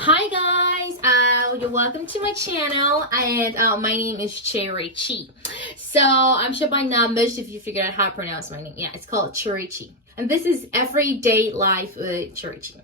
Hi guys, you're welcome to my channel, and my name is Cherechi. So I'm sure by now most of you figured out how to pronounce my name. Yeah, it's called Cherechi, and this is Everyday Life with Cherechi.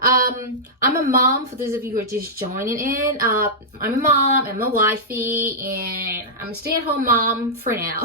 I'm a mom. For those of you who are just joining in, I'm a mom, I'm a wifey, and I'm a stay-at-home mom for now.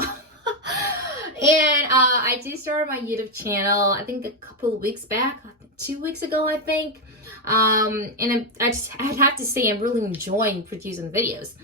And I did start my YouTube channel, I think a couple of weeks back, 2 weeks ago, I think. And I'd have to say I'm really enjoying producing videos.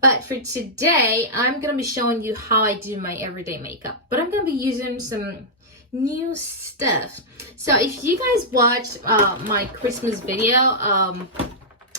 But for today, I'm going to be showing you how I do my everyday makeup. But I'm going to be using some new stuff. So if you guys watched my Christmas video,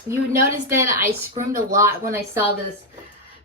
you noticed that I screamed a lot when I saw this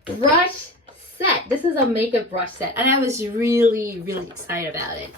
brush set. This is a makeup brush set, and I was really excited about it.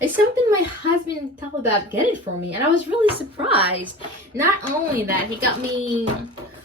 It's something my husband thought about getting for me, and I was really surprised. Not only that, he got me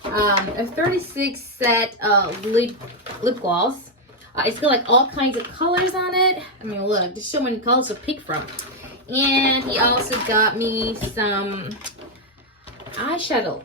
a 36 set lip gloss. It's got like all kinds of colors on it. I mean, look, there's so many colors to pick from. And he also got me some eyeshadow.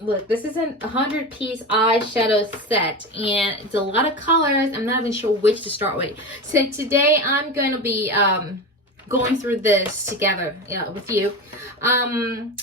Look, this is a 100-piece eyeshadow set, and it's a lot of colors. I'm not even sure which to start with. So today I'm going to be going through this together, with you. I'm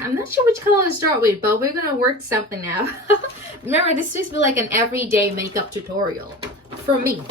not sure which color to start with, but we're going to work something out. Remember, this is like an everyday makeup tutorial for me.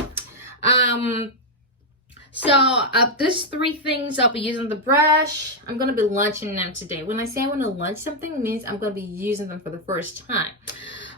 So there's 3 things I'll be using. The brush, I'm going to be launching them today. When I say I want to launch something, it means I'm going to be using them for the first time.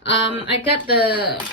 I got the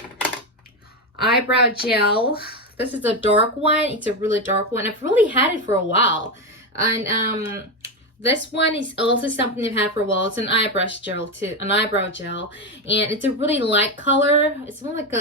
Eyebrow Gel. This is a dark one. It's a really dark one. I've really had it for a while. And this one is also something I've had for a while. It's an eyebrow gel too, an eyebrow gel. And it's a really light color. It's more like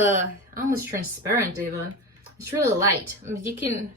almost transparent even. It's really light. I mean,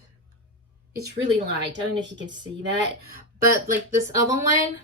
it's really light. I don't know if you can see that. But like this other one,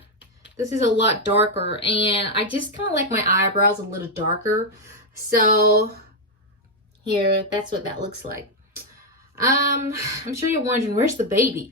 this is a lot darker. And I just kind of like my eyebrows a little darker. So here, that's what that looks like. I'm sure you're wondering, where's the baby?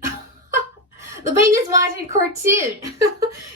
The baby's watching a cartoon.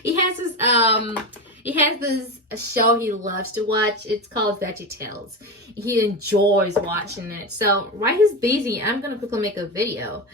He has this show he loves to watch. It's called VeggieTales. He enjoys watching it. So while he's busy, I'm gonna quickly make a video.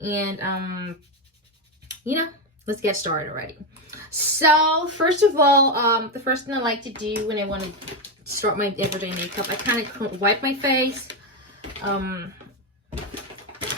And let's get started already. So first of all, the first thing I like to do when I want to start my everyday makeup, I kind of wipe my face.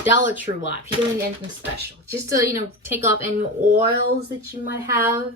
Dollar Tree wipe. You don't need anything special. Just to take off any oils that you might have.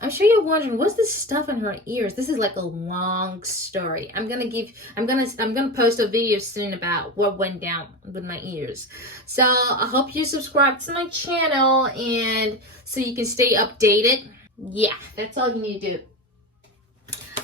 I'm sure you're wondering, what's this stuff in her ears? This is like a long story. I'm gonna post a video soon about what went down with my ears. So I hope you subscribe to my channel, and so you can stay updated. Yeah, that's all you need to do.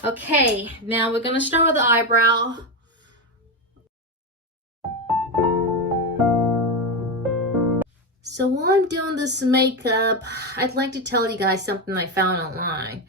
Okay, now we're gonna start with the eyebrow. So while I'm doing this makeup, I'd like to tell you guys something I found online.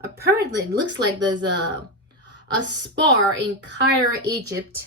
Apparently it looks like there's a spa in Cairo, Egypt,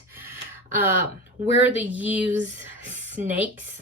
where they use snakes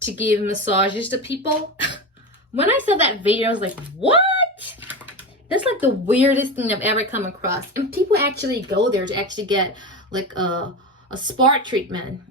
to give massages to people. When I saw that video, I was like, what? That's like the weirdest thing I've ever come across. And people actually go there to actually get like a spa treatment.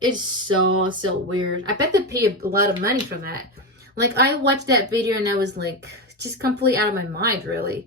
It's so weird. I bet they pay a lot of money for that. Like, I watched that video and I was like, just completely out of my mind, really.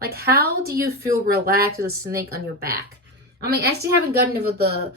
Like, how do you feel relaxed with a snake on your back? I mean, I still haven't gotten over the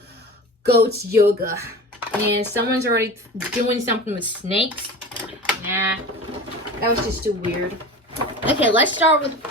goat's yoga. And someone's already doing something with snakes. Nah, that was just too weird. Okay, let's start with,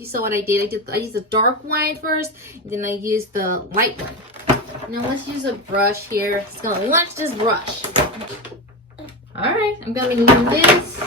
you saw what I did. I used the dark one first, and then I used the light one. Now let's use a brush here. It's gonna launch this brush. Alright, I'm gonna be using this.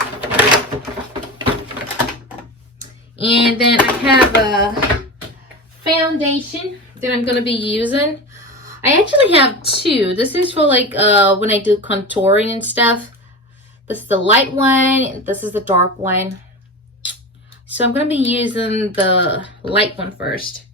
And then I have a foundation that I'm gonna be using. I actually have 2. This is for like when I do contouring and stuff. This is the light one, and this is the dark one. So I'm gonna be using the light one first.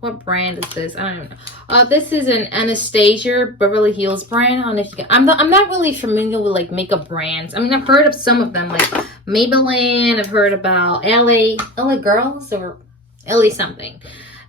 What brand is this? I don't know. This is an Anastasia Beverly Hills brand. I don't know if you can. I'm not really familiar with like makeup brands. I mean, I've heard of some of them, like Maybelline. I've heard about LA Girls or LA something,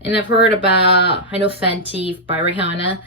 and I've heard about, I know, Fenty by Rihanna.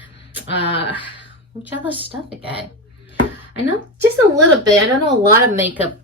Which other stuff again? I know just a little bit. I don't know a lot of makeup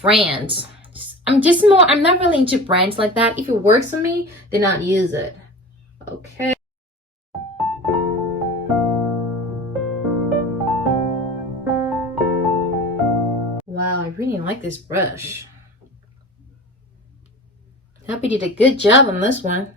brands. I'm not really into brands like that. If it works for me, then I'll use it. Okay. Wow, I really like this brush. Happy did a good job on this one.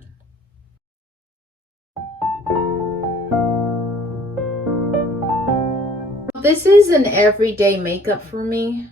This is an everyday makeup for me.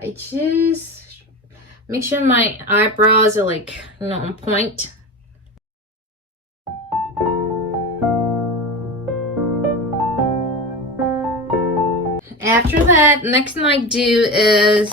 I just make sure my eyebrows are like, on point. After that, next thing I do is,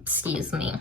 excuse me.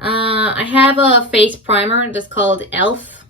I have a face primer that's called Elf.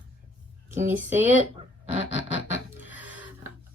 Can you see it?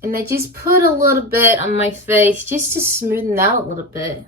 And I just put a little bit on my face just to smoothen out a little bit.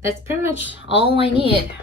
That's pretty much all I need.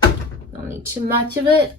Don't need too much of it.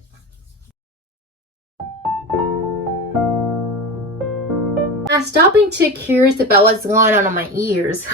Now stop being too curious about what's going on my ears.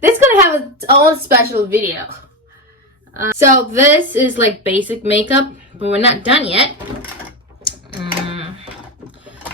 This is gonna have its own special video. So this is like basic makeup, but we're not done yet.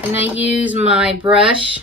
And I use my brush.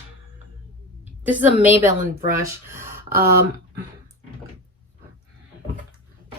This is a Maybelline brush.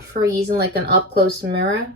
For using like an up close mirror.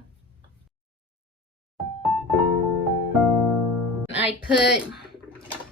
I put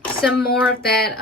some more of that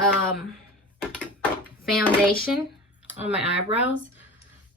foundation on my eyebrows.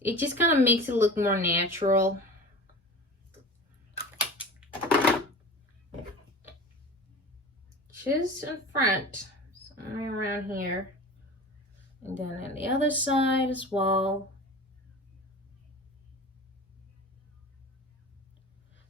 It just kind of makes it look more natural. Just in front, somewhere around here, and then on the other side as well.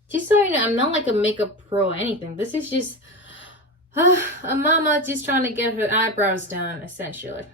Just so you know, I'm not like a makeup pro or anything. This is just a mama just trying to get her eyebrows done, essentially.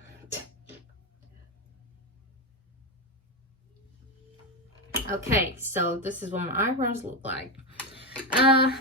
Okay, so this is what my eyebrows look like.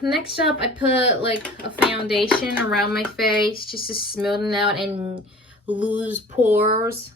Next up, I put like a foundation around my face just to smoothen out and loose pores.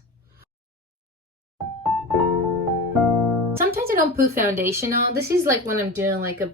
Sometimes I don't put foundation on. This is like when I'm doing like a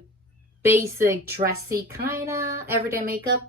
basic dressy kind of everyday makeup.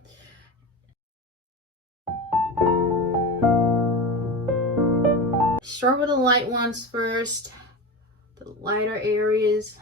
Start with the light ones first, the lighter areas.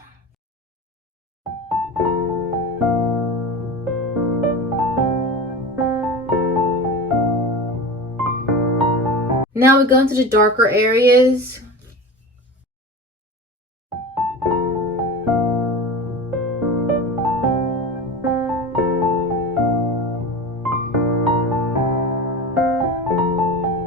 Now we go into the darker areas.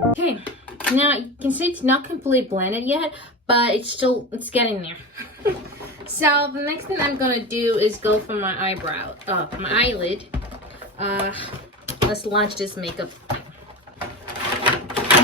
Okay, now you can see it's not completely blended yet, but it's getting there. So the next thing I'm gonna do is go for my eyelid. Let's launch this makeup.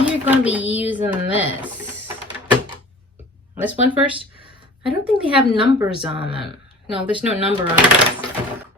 You're going to be using this one first. I don't think they have numbers on them. No, there's no number on this.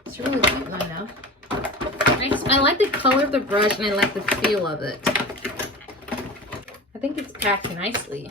It's really cute, I know. I like the color of the brush and I like the feel of it. I think it's packed nicely.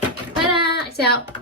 Ta-da! It's out.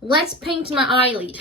Let's paint my eyelid.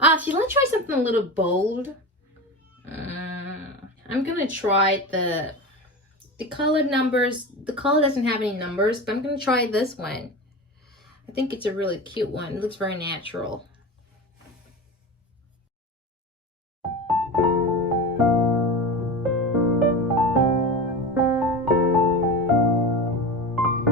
Actually, let's try something a little bold. I'm gonna try the color numbers. The color doesn't have any numbers, but I'm gonna try this one. I think it's a really cute one. It looks very natural.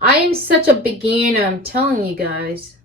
I am such a beginner, I'm telling you guys.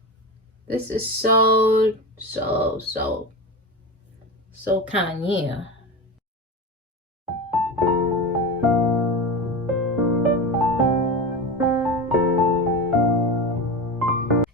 This is so kind of new.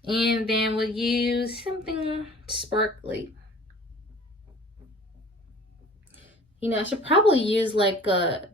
And then we'll use something sparkly. You know, I should probably use like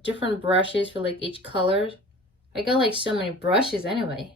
different brushes for like each color. I got like so many brushes anyway.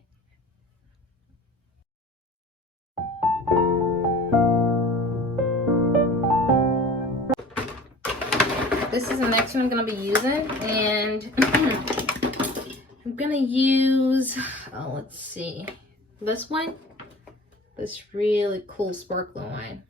This is the next one I'm gonna be using, and I'm gonna use, oh, let's see, this one, this really cool sparkling one.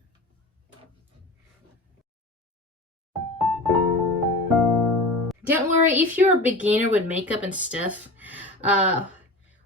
Don't worry, if you're a beginner with makeup and stuff,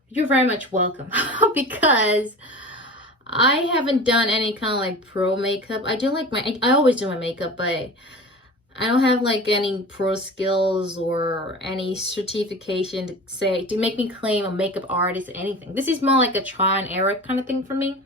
you're very much welcome because I haven't done any kind of like pro makeup. I always do my makeup, but I don't have like any pro skills or any certification to make me claim a makeup artist or anything. This is more like a try and error kind of thing for me.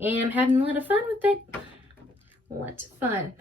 And I'm having a lot of fun with it. Lots of fun.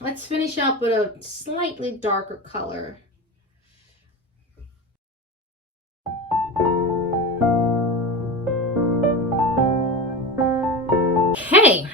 Let's finish up with a slightly darker color. Okay.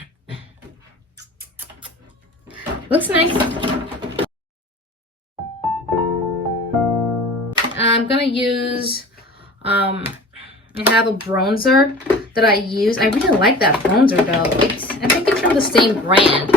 Looks nice. I'm gonna use, I have a bronzer that I use. I really like that bronzer though. I think it's from the same brand.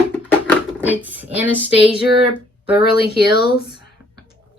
It's Anastasia Beverly Hills.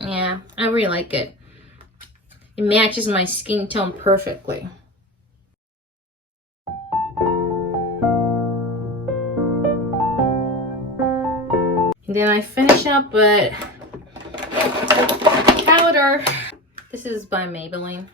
Yeah, I really like it. It matches my skin tone perfectly. And then I finish up with powder. This is by Maybelline.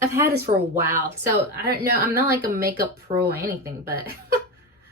I've had this for a while, so I don't know. I'm not like a makeup pro or anything, but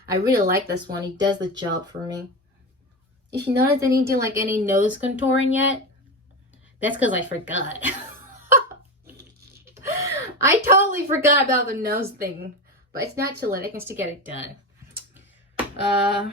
I really like this one. It does the job for me. If you notice I didn't do like any nose contouring yet, that's because I forgot. I totally forgot about the nose thing, but it's not too late. I can still get it done. I'm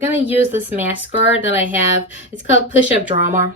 gonna use this mascara that I have. It's called Push Up Drama.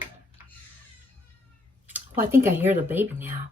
Oh, I think I hear the baby now.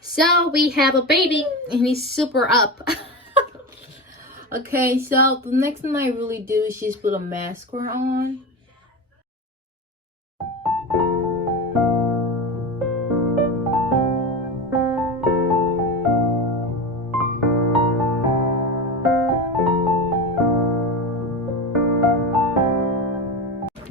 So we have a baby and he's super up. Okay, so the next thing I really do is just put a mascara on.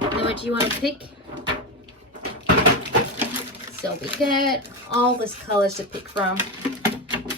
Now what do you want to pick? So we got all these colors to pick from.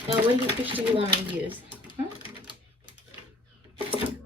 Now which do you want to use?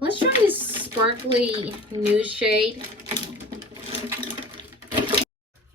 Let's try this sparkly nude shade.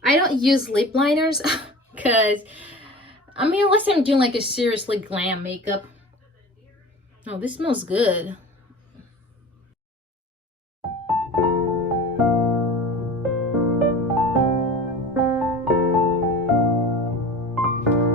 I don't use lip liners because, I mean, unless I'm doing like a seriously glam makeup. Oh, this smells good.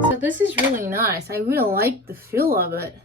So this is really nice. I really like the feel of it.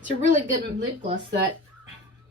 It's a really good lip gloss set.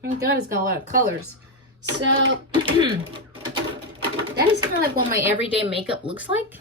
Thank God it's got a lot of colors. So that is kind of like what my everyday makeup looks like.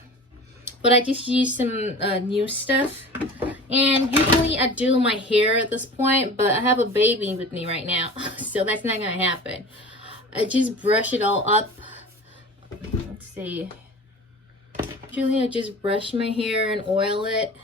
But I just use some new stuff. And usually I do my hair at this point, but I have a baby with me right now. So that's not going to happen. I just brush it all up. Let's see. Usually I just brush my hair and oil it.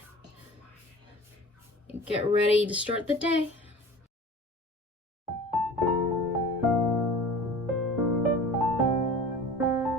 Get ready to start the day.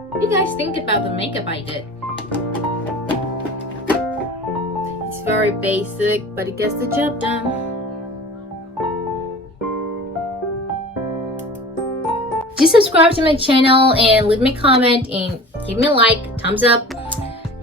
What do you guys think about the makeup I did? It's very basic, but it gets the job done. Just subscribe to my channel and leave me a comment and give me a like, thumbs up,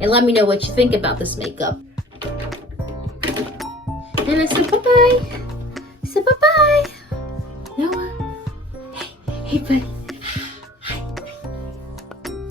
and let me know what you think about this makeup. And I said bye-bye. I said bye-bye. Noah, hey. Hey, buddy.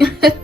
Hi.